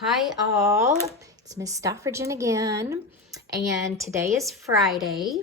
Hi all, it's Miss Stoffridgen again, and today is Friday,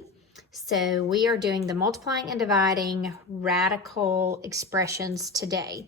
so we are doing the multiplying and dividing radical expressions today.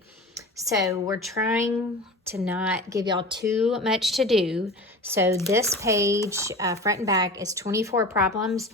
So we're trying to not give y'all too much to do. So this page, front and back, is 24 problems.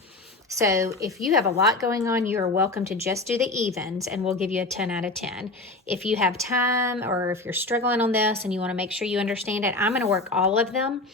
So if you have a lot going on, you are welcome to just do the evens and we'll give you a 10 out of 10. If you have time or if you're struggling on this and you want to make sure you understand it, I'm going to work all of them.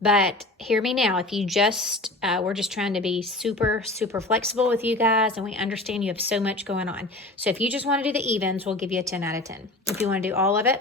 But hear me now, if you just, we're just trying to be super flexible with you guys, and we understand you have so much going on. So if you just want to do the evens, we'll give you a 10 out of 10. If you want to do all of it,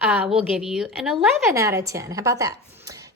we'll give you an 11 out of 10. How about that?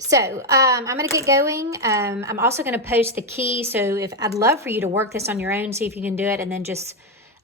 So I'm going to get going. I'm also going to post the key. So I'd love for you to work this on your own, see if you can do it, and then just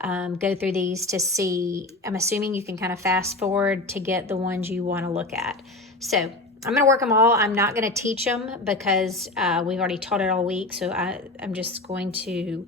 go through these to see. I'm assuming you can kind of fast forward to get the ones you want to look at. So I'm going to work them all. I'm not going to teach them because we've already taught it all week. So I'm just going to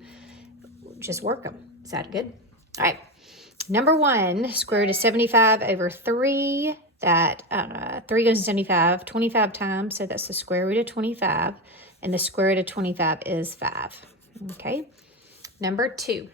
just work them. Is that good? All right. Number 1, square root of 75 over 3. That 3 goes to 75 25 times, so that's the square root of 25, and the square root of 25 is 5. Okay. Number 2,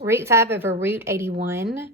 root 5 over root 81.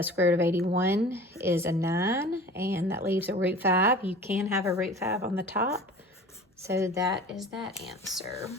Square root of 81 is a 9, and that leaves a root 5. You can have a root 5 on the top, so that is that answer.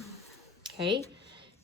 Okay.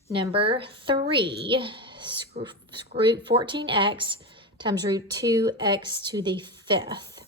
Number 3, root 14x times root 2x to the 5th.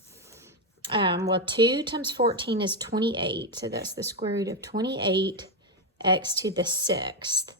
Well, 2 times 14 is 28, so that's the square root of 28x to the 6th.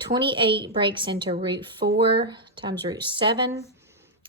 28 breaks into root 4 times root 7,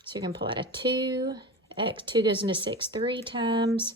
so you're going to pull out a 2. 2 goes into 6 3 times,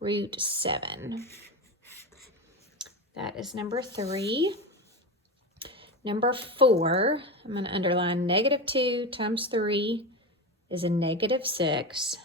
root 7. That is number 3. Number 4, I'm going to underline negative 2 times 3 is a negative 6.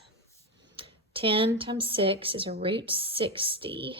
10 times 6 is a root 60.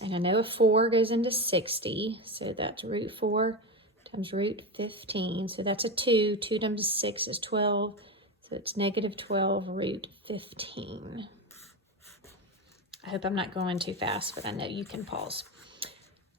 And I know a 4 goes into 60, so that's root 4 times root 15. So that's a 2. 2 times 6 is 12, so it's negative 12 root 15. I hope I'm not going too fast, but I know you can pause.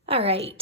All right,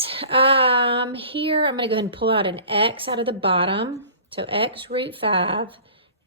here I'm going to go ahead and pull out an x out of the bottom. So x root 5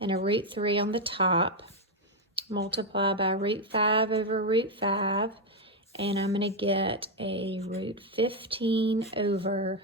and a root 3 on the top. Multiply by root 5 over root 5. And I'm going to get a root 15 over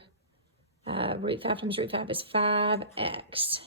root 5 times root 5 is 5x.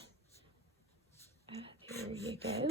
There you go.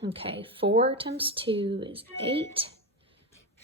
Okay, 4 times 2 is 8.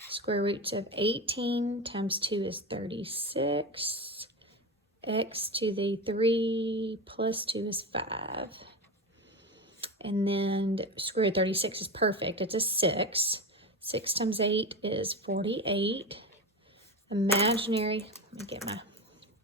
Square roots of 18 times 2 is 36. X to the 3 plus 2 is 5. And then square root of 36 is perfect. It's a 6. 6 times 8 is 48. Imaginary, let me get my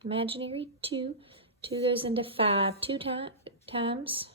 imaginary 2. 2 goes into 5 2 times,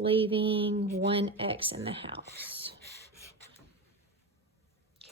leaving 1x in the house.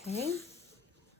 Okay,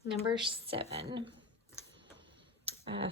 number 7.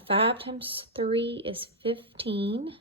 5 times 3 is 15.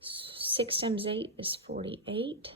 6 times 8 is 48.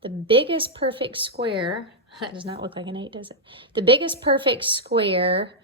The biggest perfect square, that does not look like an 8, does it? The biggest perfect square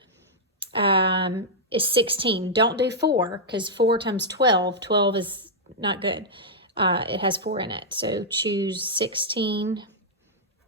is 16. Don't do 4, because 4 times 12, 12 is not good. It has 4 in it. So choose 16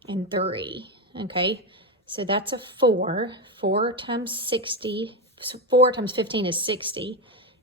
and 3. Okay, so that's a 4. 4 times 60, 4 times 15 is 60.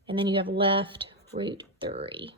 And then you have left root 3.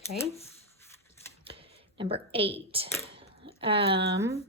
Okay, number 8. Square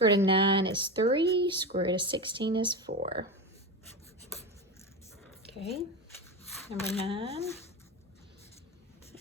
root of 9 is 3. Square root of 16 is 4. Okay, number 9.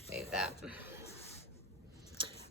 Move that.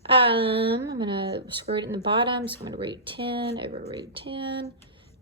I'm going to square root in the bottom, so I'm going to root 10 over root 10.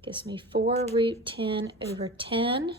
Gives me 4 root 10 over 10.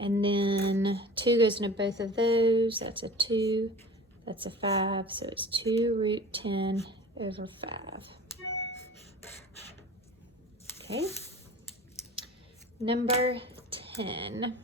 And then 2 goes into both of those. That's a 2. That's a 5. So it's 2 root 10 over 5. Okay. Number 10.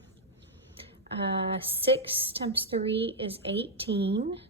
6 times 3 is 18.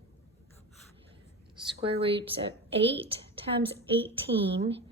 Square roots of 8 times 18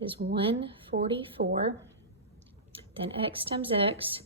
is 144. Then x times x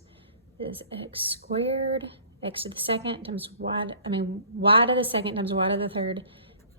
is x squared. X to the second times y to the second times y to the third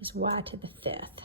is y to the fifth.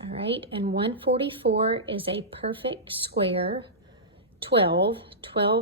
All right, and 144 is a perfect square. 12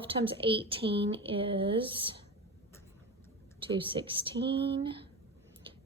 times 18 is 216.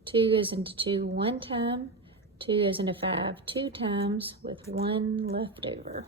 2 goes into 2 one time. 2 goes into 5 two times with 1 left over.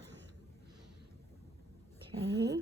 Okay.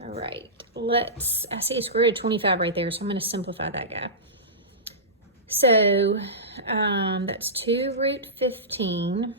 All right, I see a square root of 25 right there, so I'm going to simplify that guy. So that's 2 root 15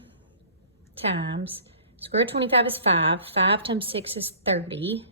times, square root of 25 is 5. 5 times 6 is 30.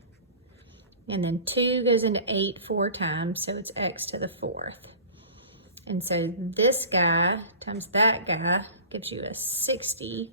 And then 2 goes into 8 4 times, so it's x to the 4th. And so this guy times that guy gives you a 60,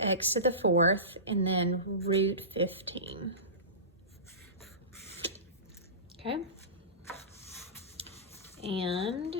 x to the 4th, and then root 15. Okay. And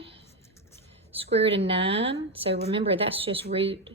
square root of 9, so remember that's just root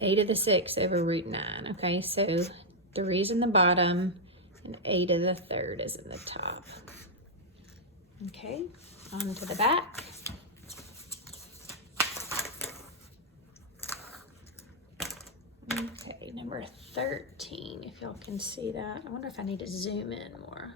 8 to the 6th over root 9. Okay, so 3 is in the bottom and 8 to the 3rd is in the top. Okay, on to the back. Okay, number 13, if y'all can see that. I wonder if I need to zoom in more.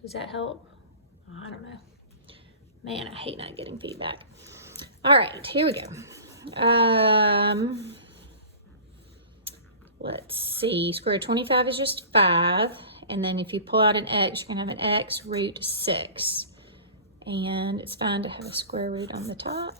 Does that help? I don't know. Man, I hate not getting feedback. All right, here we go. Let's see, square root of 25 is just 5. And then if you pull out an x, you're gonna have an x root 6. And it's fine to have a square root on the top.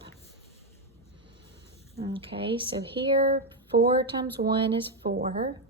Okay, so here, 4 times 1 is 4.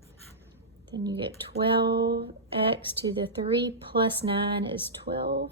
Then you get 12x to the 3 plus 9 is 12.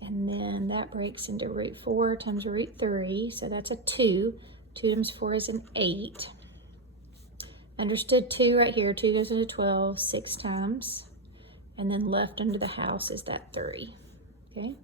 And then that breaks into root 4 times root 3, so that's a 2. 2 times 4 is an 8. Understood 2 right here, 2 goes into 12 6 times. And then left under the house is that 3, okay?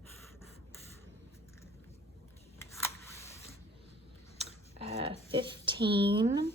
15,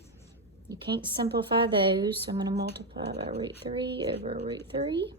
you can't simplify those, so I'm going to multiply by root 3 over root 3.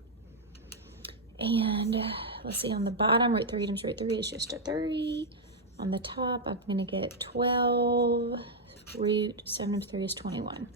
And let's see, on the bottom, root 3 times root 3 is just a 3. On the top, I'm going to get 12 root 7 times 3 is 21.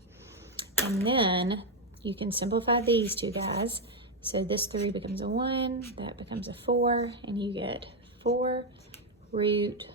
And then you can simplify these two guys. So this 3 becomes a 1, that becomes a 4, and you get 4 root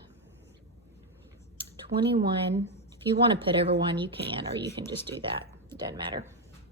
21. If you want to put over 1, you can, or you can just do that. It doesn't matter.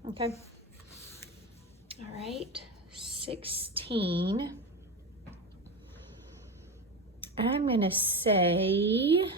Okay. All right. 16. I'm going to say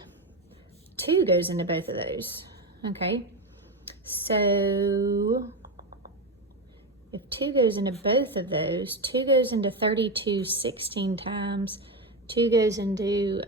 2 goes into both of those. Okay. So if 2 goes into both of those, 2 goes into 32 16 times. 2 goes into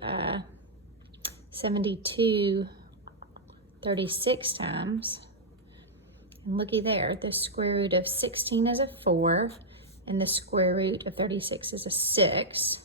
72 36 times. And looky there, the square root of 16 is a 4, and the square root of 36 is a 6.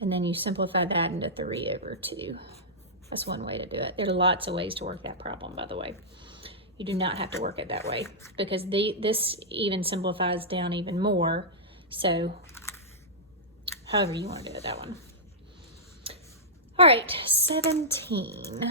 And then you simplify that into 3 over 2. That's one way to do it. There are lots of ways to work that problem, by the way. You do not have to work it that way, because this even simplifies down even more. So however you want to do it, that one. All right, 17.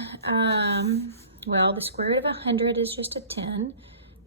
Well, the square root of 100 is just a 10.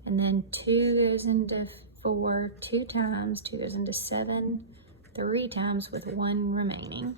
And then 2 goes into 4 2 times. 2 goes into 7 3 times with 1 remaining.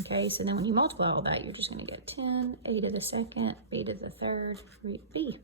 Okay, so then when you multiply all that, you're just going to get 10, a to the second, b to the third, root b.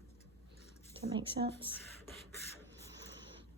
Does that make sense?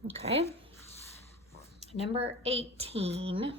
Okay. Number 18.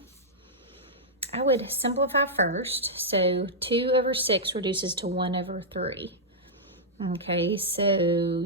I would simplify first. So 2 over 6 reduces to 1 over 3. Okay, so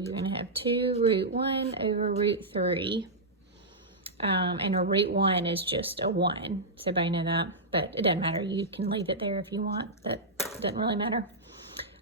you're going to have 2 root 1 over root 3. And a root 1 is just a 1. So everybody know that, but it doesn't matter. You can leave it there if you want. That doesn't really matter.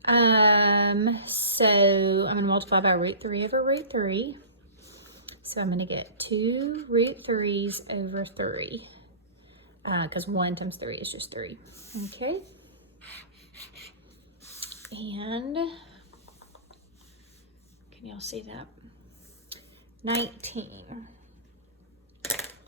So I'm going to multiply by root 3 over root 3. So I'm going to get 2 root 3s over 3. Because 1 times 3 is just 3. Okay. And can y'all see that? 19.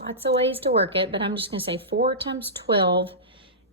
Lots of ways to work it, but I'm just going to say 4 times 12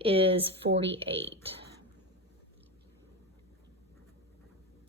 is 48.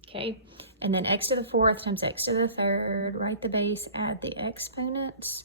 Okay, and then x to the 4th times x to the 3rd, write the base, add the exponents,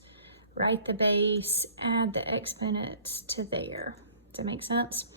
write the base, add the exponents to there. Does that make sense?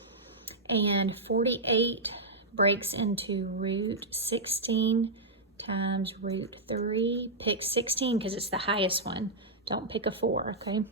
And 48 breaks into root 16 times root 3. Pick 16 because it's the highest one. Don't pick a 4, okay?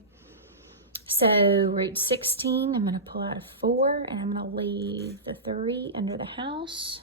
So root 16, I'm going to pull out a 4, and I'm going to leave the 3 under the house.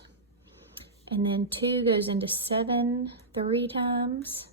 And then 2 goes into 7 3 times,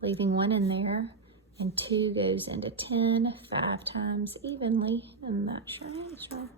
leaving 1 in there. And 2 goes into 10 5 times evenly. And that's your answer.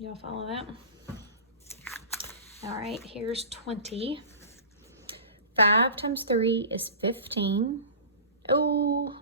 Y'all follow that? All right, here's 20. 5 times 3 is 15. Oh,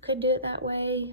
could do it that way.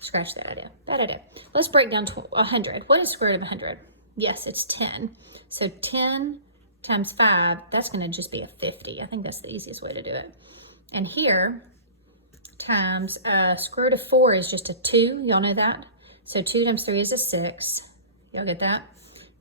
Scratch that idea. Bad idea. Let's break down 100. What is square root of 100? Yes, it's 10. So 10 times 5, that's going to just be a 50. I think that's the easiest way to do it. And here, times square root of 4 is just a 2. Y'all know that? So 2 times 3 is a 6. Y'all get that?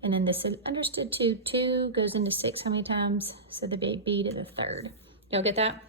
And then this is understood 2. 2 goes into 6 how many times? So the big b to the 3rd. Y'all get that?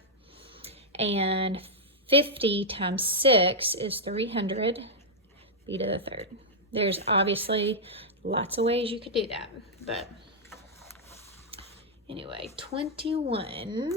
And 50 times 6 is 300, b to the 3rd. There's obviously lots of ways you could do that, but anyway, 21.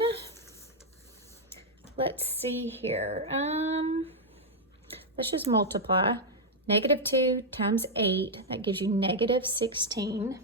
Let's see here. Let's just multiply. Negative 2 times 8, that gives you negative 16.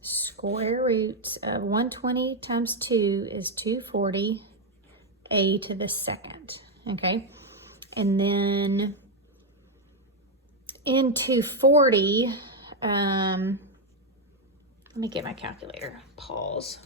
Square root of 120 times 2 is 240. A to the 2nd, okay? And then into 40, let me get my calculator, pause.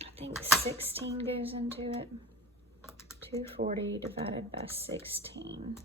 I think 16 goes into it. 240 divided by 16.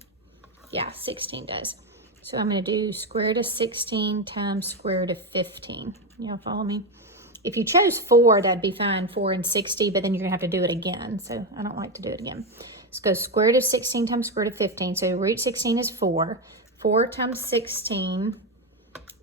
Yeah, 16 does. So I'm going to do square root of 16 times square root of 15. Y'all follow me? If you chose 4, that'd be fine, 4 and 60, but then you're going to have to do it again. So I don't like to do it again. Let's go square root of 16 times square root of 15. So root 16 is 4. 4 times 16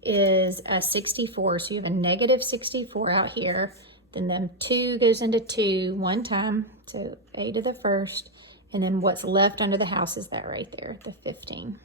is 64. So you have a negative 64 out here. Then the 2 goes into 2 one time. So a to the 1st. And then what's left under the house is that right there, the 15.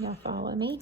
Y'all follow me?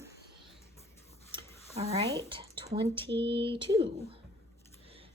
All right, 22.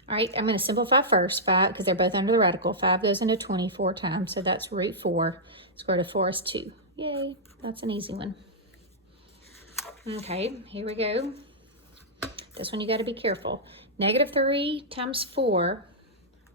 All right, I'm going to simplify first. 5, because they're both under the radical. 5 goes into 24 times, so that's root 4. Square root of 4 is 2. Yay, that's an easy one. Okay, here we go. This one you got to be careful. Negative 3 times 4.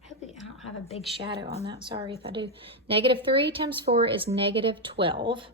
Hopefully I don't have a big shadow on that. Sorry if I do. Negative 3 times 4 is negative 12.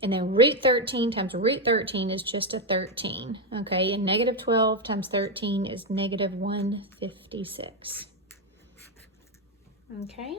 And then root 13 times root 13 is just a 13, okay? And negative 12 times 13 is negative 156. Okay?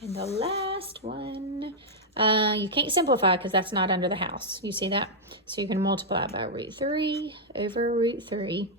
And the last one, you can't simplify because that's not under the house. You see that? So you can multiply by root 3 over root 3,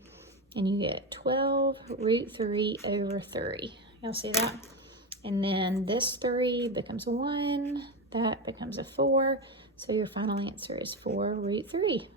and you get 12 root 3 over 3. Y'all see that? And then this 3 becomes a 1, that becomes a 4. So your final answer is 4 root 3.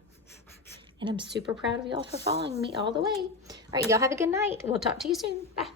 And I'm super proud of y'all for following me all the way. All right, y'all have a good night. We'll talk to you soon. Bye.